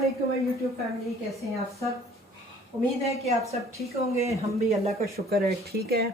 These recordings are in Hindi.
अस्सलामुअलैकुम यूट्यूब फैमिली, कैसे हैं आप सब। उम्मीद है कि आप सब ठीक होंगे। हम भी अल्लाह का शुक्र है ठीक है।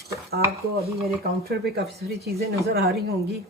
तो आपको अभी मेरे काउंटर पे काफ़ी सारी चीज़ें नज़र आ रही होंगी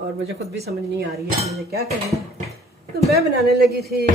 और मुझे खुद भी समझ नहीं आ रही है कि मुझे क्या करना है। तो मैं बनाने लगी थी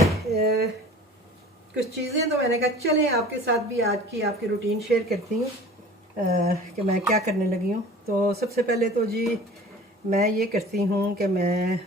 कुछ चीज़ें, तो मैंने कहा चलें आपके साथ भी आज की आपकी रूटीन शेयर करती हूँ कि मैं क्या करने लगी हूँ। तो सबसे पहले तो जी मैं ये करती हूँ कि मैं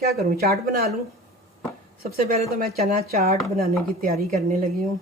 क्या करूँ, चाट बना लूँ। सबसे पहले तो मैं चना चाट बनाने की तैयारी करने लगी हूँ।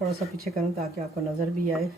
थोड़ा सा पीछे करूँ ताकि आपको नज़र भी आए।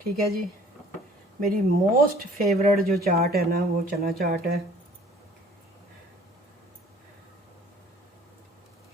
ठीक है जी, मेरी मोस्ट फेवरेट जो चाट है ना वो चना चाट है।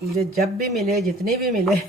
मुझे जब भी मिले, जितनी भी मिले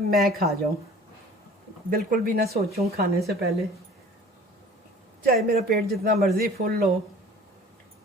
मैं खा जाऊँ, बिल्कुल भी ना सोचूं खाने से पहले। चाहे मेरा पेट जितना मर्ज़ी फुल हो,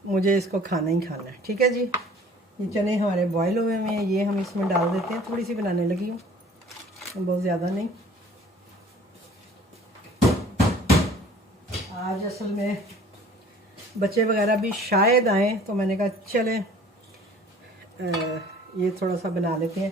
मुझे इसको खाना ही खाना है। ठीक है जी, ये चने हमारे बॉयल हुए हैं, ये हम इसमें डाल देते हैं। थोड़ी सी बनाने लगी हूँ, बहुत ज़्यादा नहीं। आज असल में बच्चे वगैरह भी शायद आएँ, तो मैंने कहा चलें ये थोड़ा सा बना लेते हैं।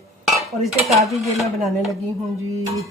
और इसके साथ ही ये मैं बनाने लगी हूँ जी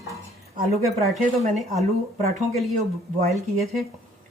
आलू के पराठे। तो मैंने आलू पराठों के लिए बॉयल किए थे,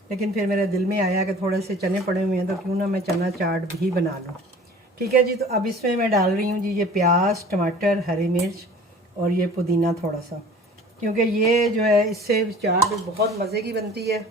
लेकिन फिर मेरे दिल में आया कि थोड़े से चने पड़े हुए हैं तो क्यों ना मैं चना चाट भी बना लूँ। ठीक है जी, तो अब इसमें मैं डाल रही हूँ जी ये प्याज, टमाटर, हरी मिर्च और ये पुदीना थोड़ा सा, क्योंकि ये जो है इससे चाट बहुत मज़े की बनती है।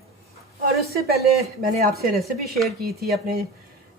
और उससे पहले मैंने आपसे रेसिपी शेयर की थी अपने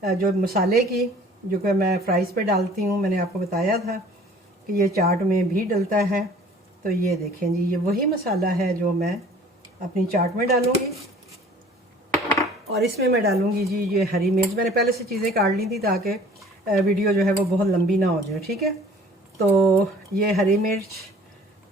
जो मसाले की, जो कि मैं फ्राइज़ पे डालती हूँ। मैंने आपको बताया था कि ये चाट में भी डलता है। तो ये देखें जी, ये वही मसाला है जो मैं अपनी चाट में डालूँगी। और इसमें मैं डालूँगी जी ये हरी मिर्च। मैंने पहले से चीज़ें काट ली थी ताकि वीडियो जो है वो बहुत लंबी ना हो जाए। ठीक है, तो ये हरी मिर्च,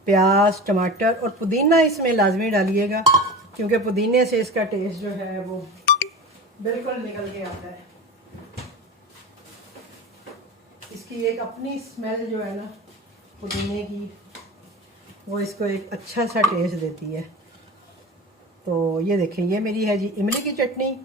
प्याज, टमाटर और पुदीना इसमें लाजमी डालिएगा, क्योंकि पुदीने से इसका टेस्ट जो है वो बिल्कुल निकल के आता है। इसकी एक अपनी स्मेल जो है ना पुदीने की, वो इसको एक अच्छा सा टेस्ट देती है। तो ये देखें, ये मेरी है जी इमली की चटनी,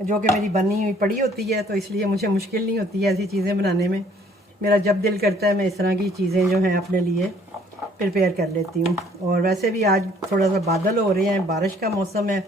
जो कि मेरी बनी हुई पड़ी होती है, तो इसलिए मुझे मुश्किल नहीं होती है ऐसी चीज़ें बनाने में। मेरा जब दिल करता है मैं इस तरह की चीज़ें जो हैं अपने लिए प्रिपेयर कर लेती हूँ। और वैसे भी आज थोड़ा सा बादल हो रहे हैं, बारिश का मौसम है,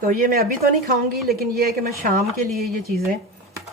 तो ये मैं अभी तो नहीं खाऊंगी, लेकिन ये है कि मैं शाम के लिए ये चीज़ें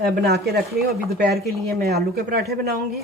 बना के रख रही हूँ। अभी दोपहर के लिए मैं आलू के पराठे बनाऊँगी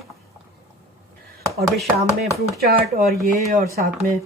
और फिर शाम में फ्रूट चाट और ये, और साथ में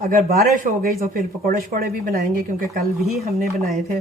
अगर बारिश हो गई तो फिर पकौड़े शकौड़े भी बनाएंगे, क्योंकि कल भी हमने बनाए थे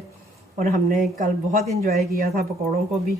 और हमने कल बहुत इंजॉय किया था पकौड़ों को भी।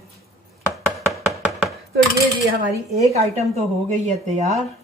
तो ये जी हमारी एक आइटम तो हो गई है तैयार।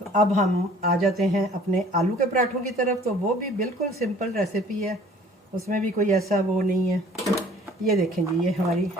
तो अब हम आ जाते हैं अपने आलू के पराठों की तरफ। तो वो भी बिल्कुल सिंपल रेसिपी है, उसमें भी कोई ऐसा वो नहीं है। ये देखें जी, ये हमारी,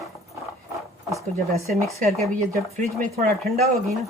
इसको जब ऐसे मिक्स करके भी, ये जब फ्रिज में थोड़ा ठंडा होगी ना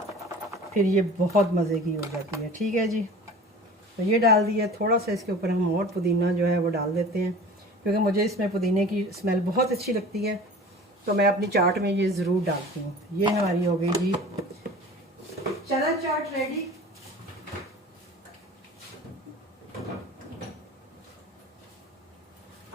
फिर ये बहुत मज़े की हो जाती है। ठीक है जी, तो ये डाल दिया। थोड़ा सा इसके ऊपर हम और पुदीना जो है वो डाल देते हैं, क्योंकि मुझे इसमें पुदीने की स्मेल बहुत अच्छी लगती है, तो मैं अपनी चाट में ये ज़रूर डालती हूँ। ये हमारी हो गई जी चना चाट रेडी।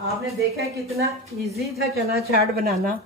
आपने देखा है कितना इजी था चना चाट बनाना।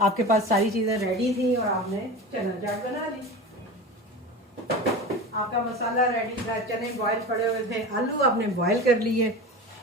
आपके पास सारी चीज़ें रेडी थी और आपने चना चाट बना ली। आपका मसाला रेडी था, चने बॉयल पड़े हुए थे, आलू आपने बॉयल कर लिए,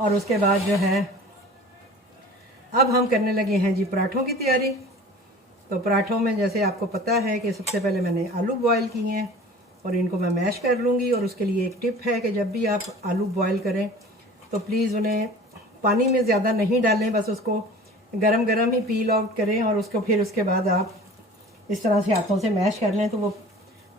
और उसके बाद जो है अब हम करने लगे हैं जी पराठों की तैयारी। तो पराठों में जैसे आपको पता है कि सबसे पहले मैंने आलू बॉयल किए हैं और इनको मैं मैश कर लूँगी। और उसके लिए एक टिप है कि जब भी आप आलू बॉयल करें तो प्लीज़ उन्हें पानी में ज़्यादा नहीं डालें, बस उसको गरम गरम ही पील आउट करें और उसको फिर उसके बाद आप इस तरह से हाथों से मैश कर लें, तो वो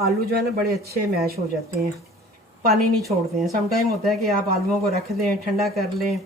आलू जो है ना बड़े अच्छे मैश हो जाते हैं, पानी नहीं छोड़ते हैं। सम टाइम होता है कि आप आलूओं को रख दें, ठंडा कर लें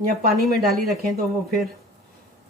या पानी में डाली रखें, तो वो फिर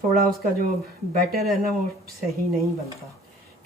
थोड़ा उसका जो बैटर है ना वो सही नहीं बनता।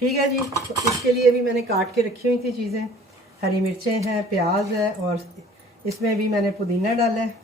ठीक है जी, तो इसके लिए भी मैंने काट के रखी हुई थी चीज़ें। हरी मिर्चें हैं, प्याज है, और इसमें भी मैंने पुदीना डाला है,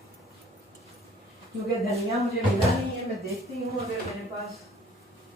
क्योंकि धनिया मुझे मिला नहीं है। मैं देखती हूँ अगर मेरे पास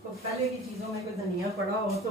तो पहले की चीज़ों में कोई धनिया पड़ा हो तो,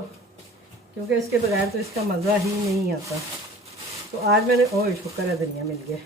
क्योंकि इसके बगैर तो इसका मज़ा ही नहीं आता। तो आज मैंने, ओह शुक्र है धनिया मिल गया।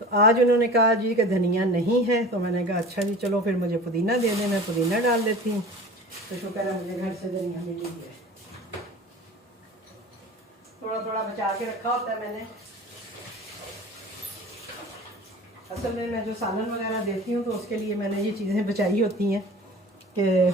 तो आज उन्होंने कहा जी कि धनिया नहीं है, तो मैंने कहा अच्छा जी चलो फिर मुझे पुदीना दे दें, मैं पुदीना डाल देती हूँ। तो शुक्र है मुझे घर से धनिया मिल गई है। थोड़ा थोड़ा बचा के रखा होता है मैंने। असल में मैं जो सालन वगैरह देती हूँ तो उसके लिए मैंने ये चीज़ें बचाई होती हैं कि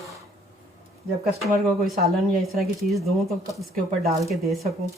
जब कस्टमर को कोई सालन या इस तरह की चीज़ दूँ तो उसके ऊपर डाल के दे सकूँ।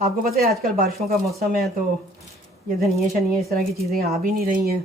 आपको पता है आजकल बारिशों का मौसम है तो ये धनिया शनिया इस तरह की चीज़ें आ भी नहीं रही हैं।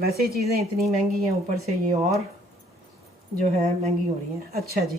वैसे ही चीज़ें इतनी महंगी हैं, ऊपर से ये और जो है महंगी हो रही हैं। अच्छा जी,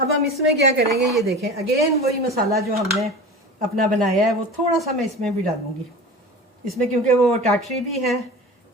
अब हम इसमें क्या करेंगे, ये देखें अगेन वही मसाला जो हमने अपना बनाया है वो थोड़ा सा मैं इसमें भी डालूँगी। इसमें क्योंकि वो टाटरी भी है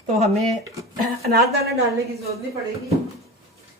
तो हमें अनारदाना डालने की ज़रूरत नहीं पड़ेगी,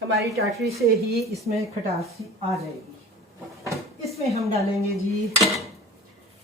हमारी टाटरी से ही इसमें खटास आ जाएगी। इसमें हम डालेंगे जी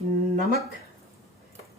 नमक।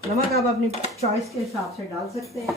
नमक आप अपनी चॉइस के हिसाब से डाल सकते हैं।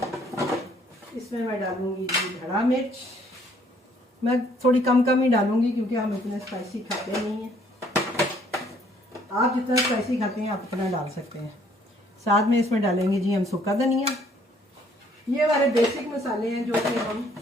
इसमें मैं डालूँगी जी हरा मिर्च। मैं थोड़ी कम कम ही डालूँगी क्योंकि हम इतने स्पाइसी खाते नहीं हैं। आप जितना स्पाइसी खाते हैं आप उतना डाल सकते हैं। साथ में इसमें डालेंगे जी हम सूखा धनिया। ये हमारे बेसिक मसाले हैं जो कि हम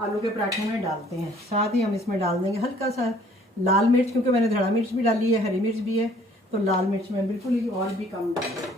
आलू के पराठे में डालते हैं। साथ ही हम इसमें डाल देंगे हल्का सा लाल मिर्च, क्योंकि मैंने धड़ा मिर्च भी डाली है, हरी मिर्च भी है, तो लाल मिर्च में बिल्कुल ही और भी कम डालेंगे।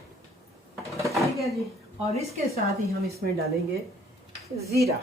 ठीक है जी। और इसके साथ ही हम इसमें डालेंगे ज़ीरा।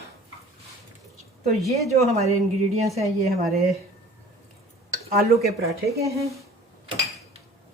तो ये जो हमारे इंग्रेडिएंट्स हैं ये हमारे आलू के पराठे के हैं।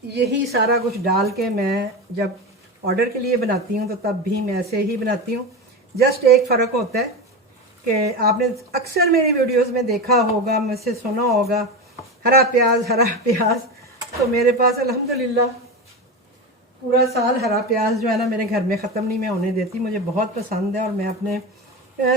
यही सारा कुछ डाल के मैं जब ऑर्डर के लिए बनाती हूँ तो तब भी मैं ऐसे ही बनाती हूँ। जस्ट एक फ़र्क होता है कि आपने अक्सर मेरी वीडियोस में देखा होगा, मुझसे सुना होगा हरा प्याज। तो मेरे पास अल्हम्दुलिल्लाह पूरा साल हरा प्याज जो है ना मेरे घर में ख़त्म नहीं मैं होने देती। मुझे बहुत पसंद है और मैं अपने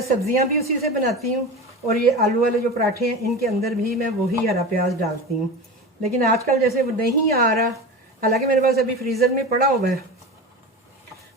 सब्ज़ियाँ भी उसी से बनाती हूँ। और ये आलू वाले जो पराठे हैं इनके अंदर भी मैं वही हरा प्याज डालती हूँ। लेकिन आजकल जैसे वो नहीं आ रहा, हालांकि मेरे पास अभी फ्रीज़र में पड़ा हुआ है,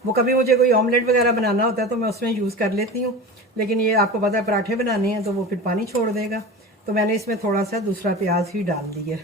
वो कभी मुझे कोई ऑमलेट वगैरह बनाना होता है तो मैं उसमें यूज़ कर लेती हूँ। लेकिन ये आपको पता है पराठे बनाने हैं तो वो फिर पानी छोड़ देगा, तो मैंने इसमें थोड़ा सा दूसरा प्याज ही डाल दिया।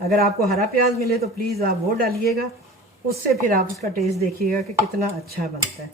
अगर आपको हरा प्याज मिले तो प्लीज़ आप वो डालिएगा, उससे फिर आप उसका टेस्ट देखिएगा कि कितना अच्छा बनता है।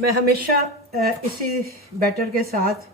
मैं हमेशा इसी बैटर के साथ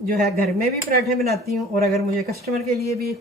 जो है घर में भी पराठे बनाती हूँ, और अगर मुझे कस्टमर के लिए भी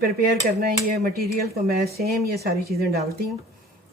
प्रिपेयर करना है ये मटेरियल तो मैं सेम ये सारी चीज़ें डालती हूँ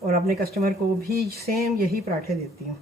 और अपने कस्टमर को भी सेम यही पराठे देती हूँ।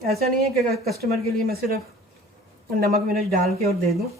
ऐसा नहीं है कि कस्टमर के लिए मैं सिर्फ नमक मिर्च डाल के और दे दूँ,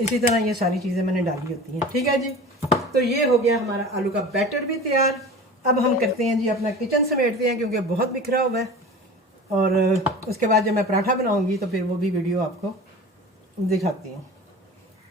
इसी तरह ये सारी चीज़ें मैंने डाली होती हैं। ठीक है जी, तो ये हो गया हमारा आलू का बैटर भी तैयार। अब हम करते हैं जी अपना किचन समेटते हैं क्योंकि बहुत बिखरा हुआ है, और उसके बाद जब मैं पराठा बनाऊंगी तो फिर वो भी वीडियो आपको दिखाती हूँ।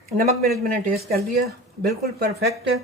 नमक मिर्च मैंने टेस्ट कर लिया, बिल्कुल परफेक्ट है।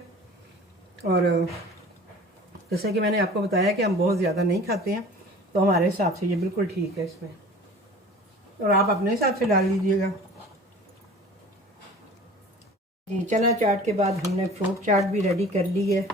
और जैसे कि मैंने आपको बताया कि हम बहुत ज़्यादा नहीं खाते हैं तो हमारे हिसाब से ये बिल्कुल ठीक है इसमें, और आप अपने हिसाब से डाल लीजिएगा जी। चना चाट के बाद हमने फ्रूट चाट भी रेडी कर ली है।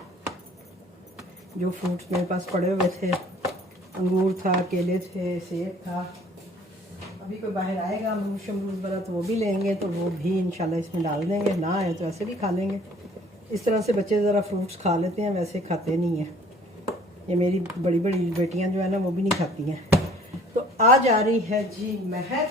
जो फ्रूट्स मेरे पास पड़े हुए थे, अंगूर था, केले थे, सेब था, अभी कोई बाहर आएगा अमरूद वाला तो वो भी लेंगे, तो वो भी इंशाल्लाह इसमें डाल देंगे। ना आए तो ऐसे भी खा लेंगे। इस तरह से बच्चे ज़रा फ्रूट्स खा लेते हैं, वैसे खाते नहीं हैं। ये मेरी बड़ी बड़ी बेटियां जो है ना वो भी नहीं खाती हैं। तो आज आ रही है जी महर,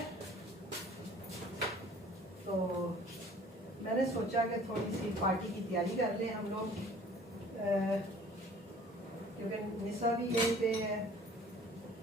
तो मैंने सोचा कि थोड़ी सी पार्टी की तैयारी कर लें हम लोग, क्योंकि निशा भी यहीं पे है,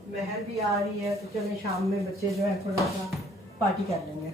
महर भी आ रही है, तो चले शाम में बच्चे जो है थोड़ा सा पार्टी कर लेंगे।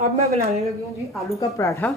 अब मैं बनाने लगी हूँ जी आलू का पराठा।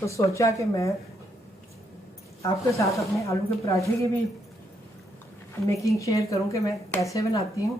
तो सोचा कि मैं आपके साथ अपने आलू के पराठे की भी मेकिंग शेयर करूं कि मैं कैसे बनाती हूं,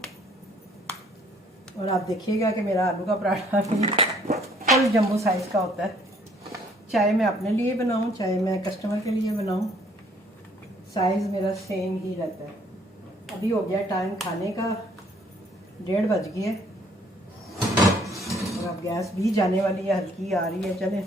और आप देखिएगा कि मेरा आलू का पराठा भी फुल जंबो साइज़ का होता है। चाहे मैं अपने लिए बनाऊं चाहे मैं कस्टमर के लिए बनाऊं, साइज़ मेरा सेम ही रहता है। अभी हो गया टाइम खाने का, 1:30 बज गए और अब गैस भी जाने वाली है, हल्की आ रही है। चले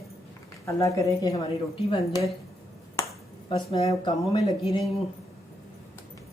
अल्लाह करे कि हमारी रोटी बन जाए। बस मैं कामों में लगी रही हूँ,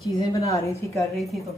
चीज़ें बना रही थी, कर रही थी, तो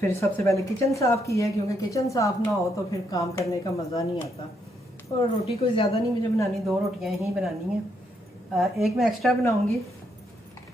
फिर सबसे पहले किचन साफ़ की है, क्योंकि किचन साफ़ ना हो तो फिर काम करने का मज़ा नहीं आता। और रोटी कोई ज़्यादा नहीं मुझे बनानी, 2 रोटियाँ ही बनानी हैं। एक मैं एक्स्ट्रा बनाऊँगी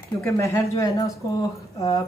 क्योंकि महर जो है ना उसको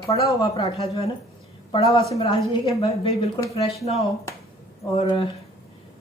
पड़ा हुआ पराठा जो है ना पड़ा हुआ से मराज ये कि भाई बिल्कुल फ्रेश ना हो, और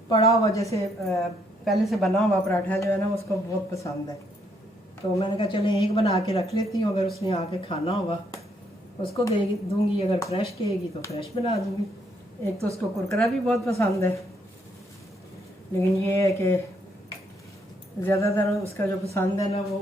पड़ा हुआ जैसे पहले से बना हुआ पराठा जो है ना उसको बहुत पसंद है। तो मैंने कहा चले एक बना के रख लेती हूँ, अगर उसने आके खाना होगा उसको दे दूँगी, अगर फ्रेश कहेगी तो फ्रेश बना दूँगी। एक तो उसको कुरकुरा भी बहुत पसंद है, लेकिन ये है कि ज़्यादातर उसका जो पसंद है ना वो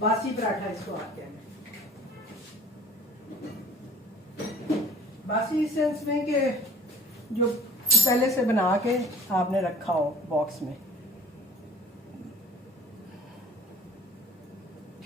बासी पराठा इसको आते हैं। बासी इस सेंस में कि जो पहले से बना के आपने रखा हो बॉक्स में।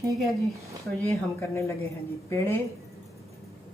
ठीक है जी, तो ये हम करने लगे हैं जी पेड़े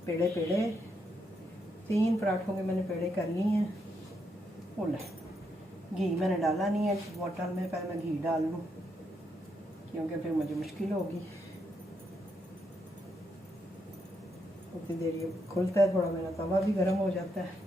पेड़े पेड़े। 3 पराठों के मैंने पेड़े कर लिए हैं। बोला घी मैंने डाला नहीं है बॉटल में, पहले मैं घी डाल लूँ क्योंकि फिर मुझे मुश्किल होगी। उतनी देर ये खुलता है, थोड़ा मेरा तवा भी गर्म हो जाता है।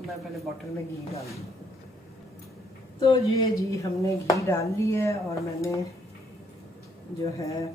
मैं पहले बॉटल में घी डाल दूँ। तो ये जी हमने घी डाल ली है, और मैंने जो है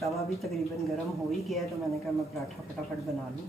तवा भी तकरीबन गर्म हो ही गया है, तो मैंने कहा मैं पराठा फटाफट बना लूँ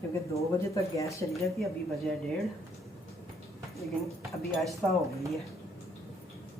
क्योंकि 2 बजे तक गैस चली जाती है। अभी बजे 1:30, लेकिन अभी आहिस्ता हो गई है,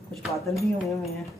कुछ बादल भी हुए हुए हैं।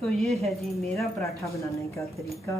तो ये है जी मेरा पराठा बनाने का तरीका।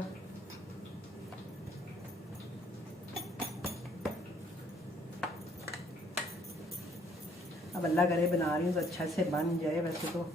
अब अल्लाह करे बना रही हूँ तो अच्छा से बन जाए। वैसे तो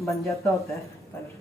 बन जाता होता है, पर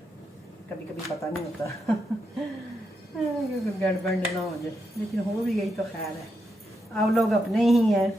कभी कभी पता नहीं होता गड़बड़ ना हो जाए, लेकिन हो भी गई तो खैर है। आप लोग अपने ही हैं,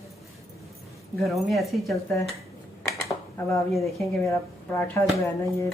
घरों में ऐसे ही चलता है। अब आप ये देखें कि मेरा पराठा जो है ना ये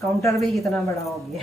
काउंटर भी कितना बड़ा हो गया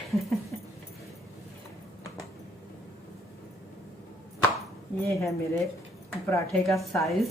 ये है मेरे पराठे का साइज़,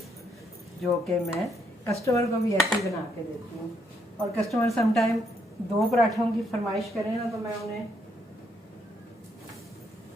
जो कि मैं कस्टमर को भी ऐसे ही बना के देती हूँ। और कस्टमर समटाइम 2 पराठों की फरमाइश करें ना, तो मैं उन्हें,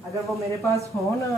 अगर वो मेरे पास हो ना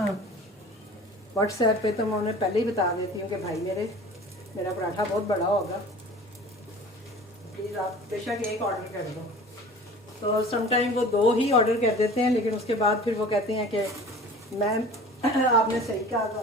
व्हाट्सएप पे, तो मैं उन्हें पहले ही बता देती हूँ कि भाई मेरा पराठा बहुत बड़ा होगा, प्लीज़ आप बेशक 1 ऑर्डर कर दो। तो समटाइम वो 2 ही ऑर्डर कर देते हैं, लेकिन उसके बाद फिर वो कहते हैं कि मैम आपने सही कहा था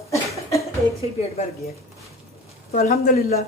1 से ही पेट भर गया। तो अल्हम्दुलिल्लाह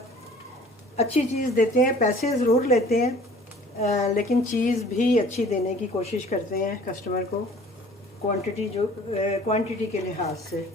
अच्छी चीज़ देते हैं, पैसे ज़रूर लेते हैं, लेकिन चीज़ भी अच्छी देने की कोशिश करते हैं कस्टमर को, क्वांटिटी के लिहाज से।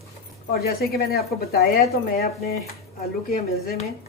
और जैसे कि मैंने आपको बताया है, तो मैं अपने आलू के अमेज़े में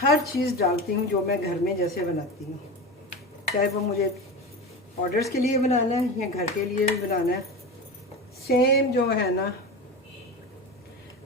हर चीज़ डालती हूँ जो मैं घर में जैसे बनाती हूँ, चाहे वो मुझे ऑर्डर्स के लिए बनाना है या घर के लिए भी बनाना है। सेम जो है ना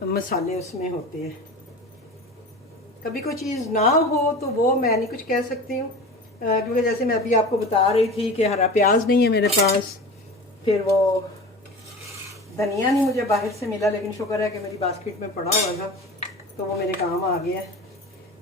मसाले उसमें होते हैं। कभी कोई चीज़ ना हो तो वो मैं नहीं कुछ कह सकती हूँ, क्योंकि जैसे मैं अभी आपको बता रही थी कि हरा प्याज नहीं है मेरे पास, फिर वो धनिया नहीं मुझे बाहर से मिला, लेकिन शुक्र है कि मेरी बास्केट में पड़ा हुआ था तो वो मेरे काम आ गया,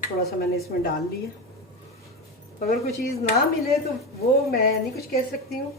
थोड़ा सा मैंने इसमें डाल लिया। तो अगर कोई चीज़ ना मिले तो वो मैं नहीं कुछ कह सकती हूँ,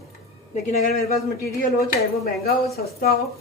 लेकिन अगर मेरे पास मटेरियल हो, चाहे वो महंगा हो सस्ता हो,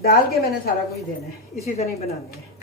डाल के मैंने सारा कुछ देना है, इसी तरह ही बनाने हैं।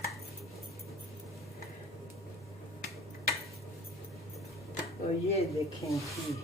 तो ये देखें कि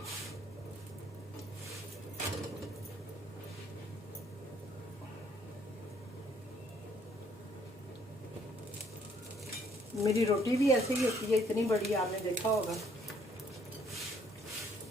मेरी रोटी भी ऐसे ही होती है, इतनी बड़ी, आपने देखा होगा।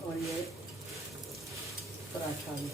और ये पराठा भी।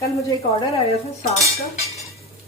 कल मुझे एक ऑर्डर आया था साग का,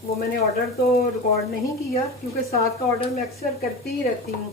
वो मैंने ऑर्डर तो रिकॉर्ड नहीं किया क्योंकि साग का ऑर्डर मैं अक्सर करती ही रहती हूँ,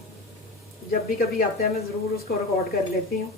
जब भी कभी आता है मैं ज़रूर उसको रिकॉर्ड कर लेती हूँ,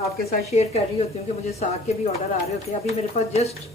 आपके साथ शेयर कर रही होती हूँ कि मुझे साग के भी ऑर्डर आ रहे होते हैं। अभी मेरे पास जस्ट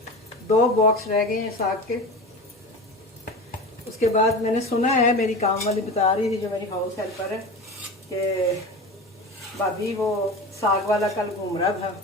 2 बॉक्स रह गए हैं साग के। उसके बाद मैंने सुना है, मेरी काम वाली बता रही थी जो मेरी हाउस हेल्पर है, कि भाभी वो साग वाला कल घूम रहा था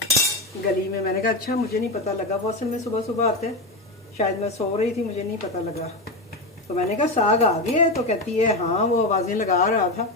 गली में। मैंने कहा अच्छा, मुझे नहीं पता लगा, वो असल में सुबह सुबह आते हैं, शायद मैं सो रही थी, मुझे नहीं पता लगा। तो मैंने कहा साग आ गया है? तो कहती है हाँ, वो आवाज़ें लगा रहा था।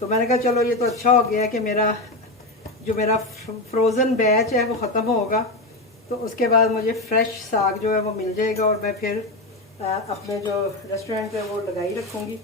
तो मैंने कहा चलो ये तो अच्छा हो गया कि मेरा फ्रोज़न बैच है वो ख़त्म होगा, तो उसके बाद मुझे फ्रेश साग जो है वो मिल जाएगा और मैं फिर अपने जो रेस्टोरेंट है वो लगाई रखूँगी,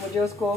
मुझे उसको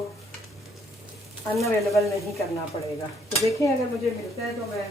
अनअवेलेबल नहीं करना पड़ेगा। तो देखें अगर मुझे मिलता है तो मैं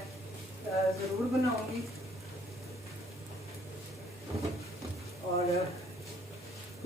ज़रूर बनाऊँगी। और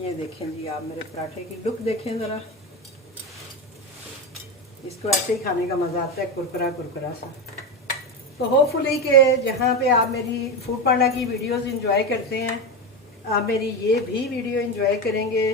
ये देखें जी, आप मेरे पराठे की लुक देखें ज़रा, इसको ऐसे ही खाने का मज़ा आता है, कुरकुरा कुरकुरा सा। तो होपफुली कि जहाँ पे आप मेरी फूड पांडा की वीडियोस एंजॉय करते हैं, आप मेरी ये भी वीडियो एंजॉय करेंगे,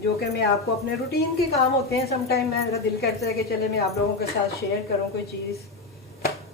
जो कि मैं आपको अपने रूटीन के काम होते हैं। समटाइम मेरा दिल करता है कि चले मैं आप लोगों के साथ शेयर करूँ कोई चीज़,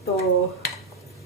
तो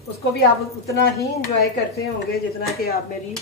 उसको भी आप उतना ही एंजॉय करते होंगे जितना कि आप मेरी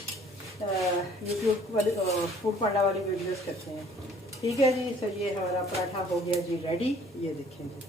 यूट्यूब वाली फूड पांडा वाली वीडियोस करते हैं। ठीक है जी, तो ये हमारा पराठा हो गया जी रेडी। ये देखें जी,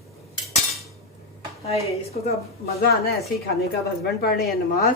हाय, इसको तो अब मज़ा आना है ऐसे ही खाने का। अब हस्बैंड पढ़ रहे हैं नमाज,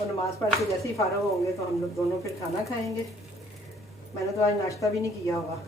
और नमाज़ पढ़ के जैसे ही फारग होंगे तो हम लोग दोनों फिर खाना खाएंगे। मैंने तो आज नाश्ता भी नहीं किया होगा,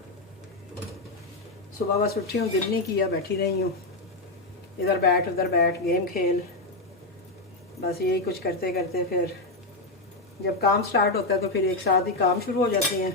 सुबह बस उठी हूँ, दिल नहीं किया, बैठी रही हूँ, इधर बैठ उधर बैठ, गेम खेल, बस यही कुछ करते करते फिर जब काम स्टार्ट होता है तो फिर एक साथ ही काम शुरू हो जाते हैं।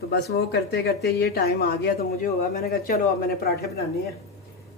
तो बस वो करते करते ये टाइम आ गया, तो मुझे हुआ, मैंने कहा चलो अब मैंने पराठे बनाने हैं,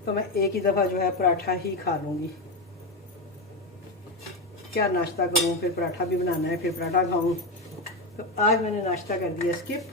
तो मैं एक ही दफ़ा जो है पराठा ही खा लूँगी। क्या नाश्ता करूँ, फिर पराठा भी बनाना है, फिर पराठा खाऊँ। तो आज मैंने नाश्ता कर दिया स्किप।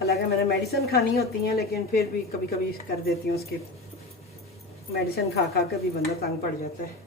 हालांकि मैंने मेडिसिन खानी होती हैं, लेकिन फिर भी कभी कभी कर देती हूँ स्किप। मेडिसिन खा खा के भी बंदा तंग पड़ जाता है।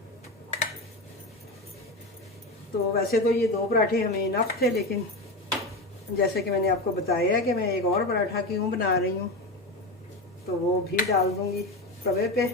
तो वैसे तो ये 2 पराठे हमें इनफ थे, लेकिन जैसे कि मैंने आपको बताया है कि मैं एक और पराठा क्यों बना रही हूँ, तो वो भी डाल दूँगी तवे पे,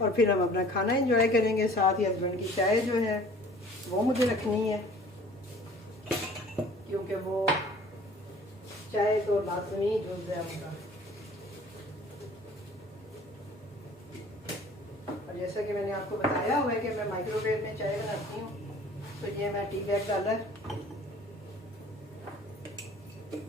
और फिर हम अपना खाना एंजॉय करेंगे। साथ ही हस्बैंड की चाय जो है वो मुझे रखनी है, क्योंकि वो चाय तो लाजमी जुज़ है उनका। और जैसा कि मैंने आपको बताया हुआ है कि मैं माइक्रोवेव में चाय बनाती हूँ, तो ये मैं टी बैग डाला,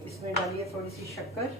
इसमें डाली है थोड़ी सी शक्कर।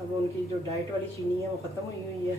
अब उनकी जो डाइट वाली चीनी है वो ख़त्म हुई है,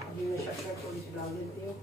अभी मैं शक्कर थोड़ी सी डाल देती हूँ,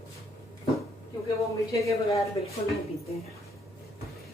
क्योंकि वो मीठे के बगैर बिल्कुल नहीं पीते हैं।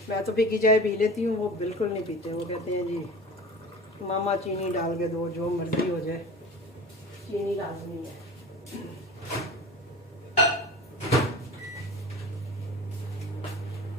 मैं तो फीकी चाय पी लेती हूँ, वो बिल्कुल नहीं पीते। वो कहते हैं जी मामा चीनी डाल के दो, जो मर्ज़ी हो जाए, चीनी लाजमी है।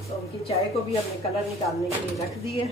तो उनकी चाय को भी हमने कलर निकालने के लिए रख दी है।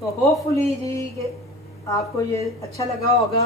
तो होपफुली जी कि आपको ये अच्छा लगा होगा,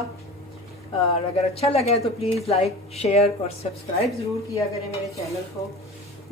और अगर अच्छा लगा है तो प्लीज़ लाइक शेयर और सब्सक्राइब ज़रूर किया करें मेरे चैनल को।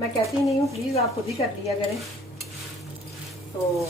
मैं कहती नहीं हूँ, प्लीज़ आप खुद ही कर लिया करें। तो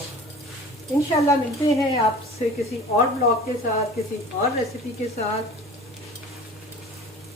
इंशाल्लाह मिलते हैं आपसे किसी और ब्लॉग के साथ, किसी और रेसिपी के साथ।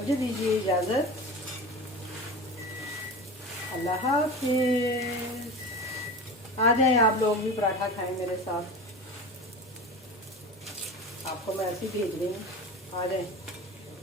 मुझे दीजिए इजाज़त, अल्लाह हाफ़िज़। आ जाएं आप लोग भी पराठा खाएं मेरे साथ, आपको मैं ऐसे ही भेज रही हूँ, आ जाएं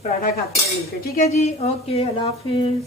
पराठा खाते हैं मिलकर। ठीक है जी, ओके, अल्लाह हाफ़िज़।